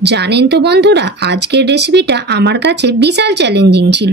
জানেন তো বন্ধুরা, আজকের রেসিপিটা আমার কাছে বিশাল চ্যালেঞ্জিং ছিল।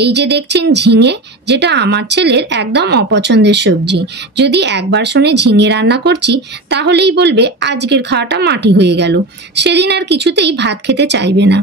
এই যে দেখছেন ঝিঙে, যেটা আমার ছেলের একদম অপছন্দের সবজি। যদি একবার শুনে ঝিঙে রান্না করছি তাহলেই বলবে আজকের খাওয়াটা মাটি হয়ে গেল। সেদিন আর কিছুতেই ভাত খেতে চাইবে না।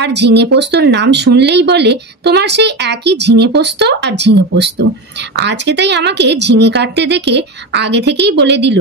আর ঝিঙে পোস্তর নাম শুনলেই বলে তোমার সেই একই ঝিঙে পোস্ত আর ঝিঙে পোস্ত। আজকে তাই আমাকে ঝিঙে কাটতে দেখে আগে থেকেই বলে দিল,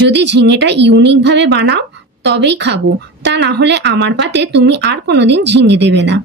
যদি ঝিঙেটা ইউনিকভাবে বানাও তবেই খাবো, তা না হলে আমার পাতে তুমি আর কোনোদিন ঝিঙে দেবে না।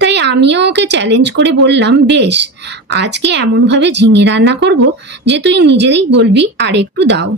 তাই আমিও ওকে চ্যালেঞ্জ করে বললাম, বেশ, আজকে এমনভাবে ঝিঙে রান্না করব যে তুই নিজেই বলবি আর একটু দাও।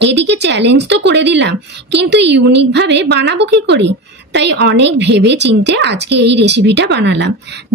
এদিকে চ্যালেঞ্জ তো করে দিলাম, কিন্তু ইউনিকভাবে বানাবো কি করে? তাই অনেক ভেবে চিনতে আজকে এই রেসিপিটা বানালাম।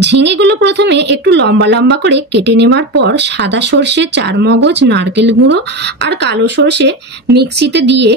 ঝিঙেগুলো প্রথমে একটু লম্বা লম্বা করে কেটে নেওয়ার পর সাদা সর্ষে, চারমগজ, নারকেল গুঁড়ো আর কালো সর্ষে মিক্সিতে দিয়ে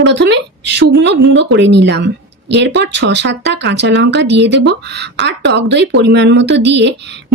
প্রথমে শুকনো গুঁড়ো করে নিলাম। এরপর 6-7টা কাঁচা লঙ্কা দিয়ে দেব আর টক দই পরিমাণ মতো দিয়ে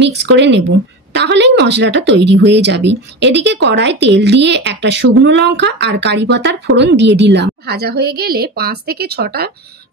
মিক্স করে নেব, তাহলেই মশলাটা তৈরি হয়ে যাবে। এদিকে কড়ায় তেল দিয়ে একটা শুকনো লঙ্কা আর কারি পাতার ফোড়ন দিয়ে দিলাম। ভাজা হয়ে গেলে 5 থেকে 6টা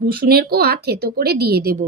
রসুনের কোয়া থেতো করে দিয়ে দেব।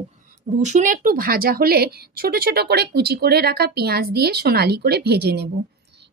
রসুন একটু ভাজা হলে ছোট ছোট করে কুচি করে রাখা পেঁয়াজ দিয়ে সোনালি করে ভেজে নেব।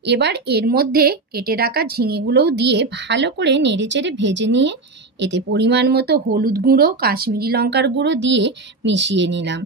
এবার এর মধ্যে কেটে রাখা ঝিঙেগুলোও দিয়ে ভালো করে নেড়েচেড়ে ভেজে নিয়ে এতে পরিমাণ মতো হলুদ গুঁড়ো, কাশ্মীরি লঙ্কার গুঁড়ো দিয়ে মিশিয়ে নিলাম।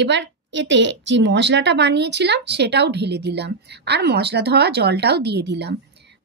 এবার এতে যে মশলাটা বানিয়েছিলাম সেটাও ঢেলে দিলাম আর মশলা ধোয়া জলটাও দিয়ে দিলাম।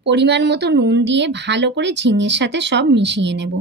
পরিমাণ মতো নুন দিয়ে ভালো করে ঝিঙের সাথে সব মিশিয়ে নেব।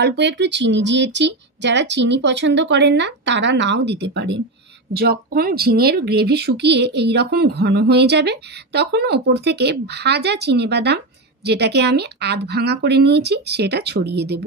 অল্প একটু চিনি দিয়েছি, যারা চিনি পছন্দ করেন না তারা নাও দিতে পারেন। যখন ঝিঙের গ্রেভি শুকিয়ে এই রকম ঘন হয়ে যাবে তখন ওপর থেকে ভাজা চিনেবাদাম, যেটাকে আমি আধ ভাঙা করে নিয়েছি, সেটা ছড়িয়ে দেব।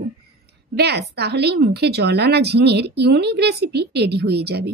ব্যাস, তাহলেই মুখে জল আনা ঝিঙের ইউনিক রেসিপি রেডি হয়ে যাবে।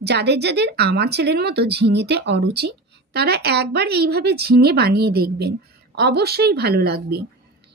যাদের যাদের আমার ছেলের মতো ঝিঙেতে অরুচি, তারা একবার এইভাবে ঝিঙে বানিয়ে দেখবেন, অবশ্যই ভালো লাগবে।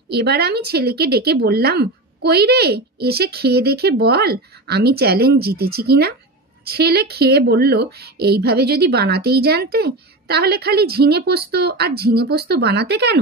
এবার আমি ছেলেকে ডেকে বললাম, কই রে, এসে খেয়ে দেখে বল আমি চ্যালেঞ্জ জিতেছি কিনা। ছেলে খেয়ে বলল, এইভাবে যদি বানাতেই জানতে তাহলে খালি ঝিঙে পোস্ত আর ঝিঙে পোস্ত বানাতে কেন?